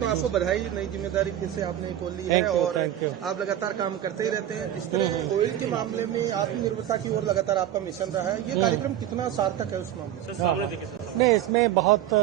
तो आपको बधाई, नई जिम्मेदारी फिर से आपने खोल ली है और आप लगातार काम करते ही रहते हैं। जिस तरह ऑयल के मामले में आत्मनिर्भरता की ओर लगातार आपका मिशन रहा है, ये कार्यक्रम कितना सार्थक है उस मामले में? नहीं, इसमें बहुत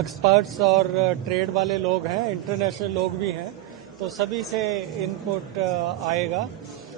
एक्सपर्ट्स और ट्रेड वाले लोग हैं, इंटरनेशनल लोग भी हैं, तो सभी से इनपुट आएगा।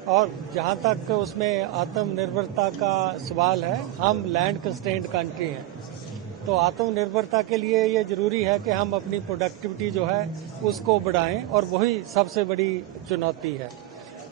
और जहां तक उसमें आत्मनिर्भरता का सवाल है, हम लैंड कंस्ट्रेंट कंट्री हैं, तो आत्मनिर्भरता के लिए ये जरूरी है कि हम अपनी प्रोडक्टिविटी जो है उसको बढ़ाएं, और वही सबसे बड़ी चुनौती है।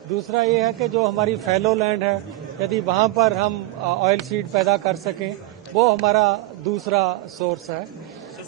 दूसरा ये है कि जो हमारी फैलो लैंड है, यदि वहां पर हम ऑयल सीड पैदा कर सकें, वो हमारा दूसरा सोर्स है।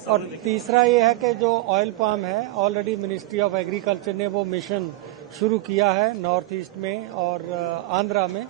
और तीसरा ये है कि जो ऑयल पाम है, ऑलरेडी मिनिस्ट्री ऑफ एग्रीकल्चर ने वो मिशन शुरू किया है नॉर्थ ईस्ट में और आंध्रा में,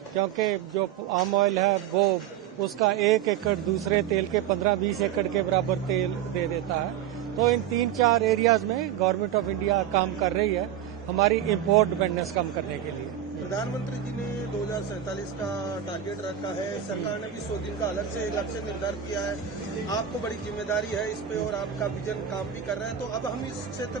क्योंकि जो पाम ऑयल है वो उसका 1 एकड़ दूसरे तेल के 15-20 एकड़ के बराबर तेल दे देता है। तो इन 3-4 एरियाज में गवर्नमेंट ऑफ इंडिया काम कर रही है हमारी इंपोर्ट डिपेंडेंस कम करने के लिए। प्रधानमंत्री जी ने 2047 का टारगेट रखा है, सरकार ने भी 100 दिन का अलग से लक्ष्य निर्धारित किया है। आपको बड़ी जिम्मेदारी है इस पे और आपका विजन काम भी कर रहा है, तो अब हम इस क्षेत्र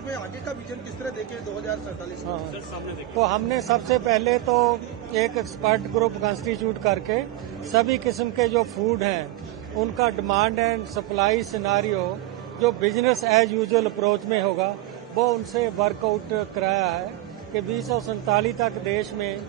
में आगे का विजन किस तरह देखें 2047 में? तो हमने सबसे पहले तो एक एक्सपर्ट ग्रुप कंस्टिट्यूट करके सभी किस्म के जो फूड हैं उनका डिमांड एंड सप्लाई सिनारियो जो बिजनेस एज यूजुअल अप्रोच में होगा, वो उनसे वर्कआउट कराया है कि 2047 तक देश में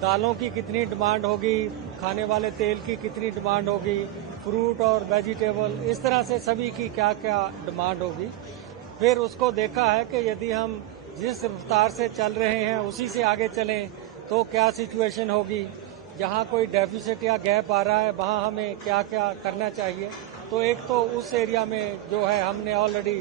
दालों की कितनी डिमांड होगी, खाने वाले तेल की कितनी डिमांड होगी, फ्रूट और वेजिटेबल, इस तरह से सभी की क्या क्या डिमांड होगी। फिर उसको देखा है कि यदि हम जिस रफ्तार से चल रहे हैं उसी से आगे चलें तो क्या सिचुएशन होगी, जहां कोई डेफिसिट या गैप आ रहा है वहां हमें क्या क्या करना चाहिए। तो एक तो उस एरिया में जो है हमने ऑलरेडी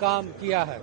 काम किया है।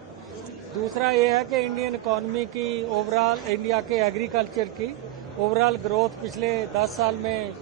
दूसरा ये है कि इंडियन इकोनॉमी की ओवरऑल, इंडिया के एग्रीकल्चर की ओवरऑल ग्रोथ पिछले 10 साल में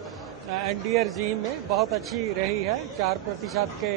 एनडीए रजीम में बहुत अच्छी रही है, 4% के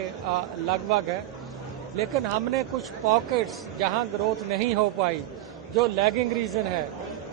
लगभग है। लेकिन हमने कुछ पॉकेट्स जहां ग्रोथ नहीं हो पाई, जो लैगिंग रीजन है,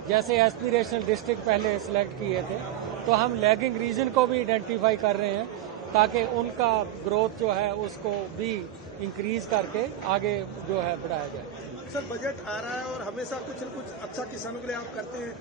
जैसे एस्पिरेशनल डिस्ट्रिक्ट पहले सिलेक्ट किए थे, तो हम लैगिंग रीजन को भी आइडेंटिफाई कर रहे हैं ताकि उनका ग्रोथ जो है उसको भी इंक्रीज करके आगे जो है बढ़ाया जाए। सर, बजट आ रहा है और हमेशा कुछ न कुछ अच्छा किसानों के लिए आप करते हैं,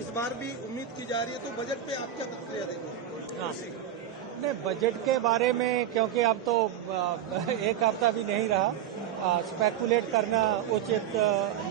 इस बार भी उम्मीद की जा रही है, तो बजट पे आप क्या प्रतिक्रिया देंगे? नहीं, बजट के बारे में क्योंकि अब तो एक हफ्ता भी नहीं रहा, स्पेकुलेट करना उचित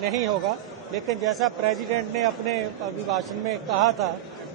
नहीं होगा। लेकिन जैसा प्रेसिडेंट ने अपने अभिभाषण में कहा था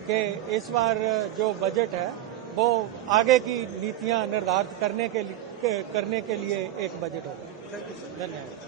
कि इस बार जो बजट है वो आगे की नीतियां निर्धारित करने के लिए एक बजट होगा। धन्यवाद।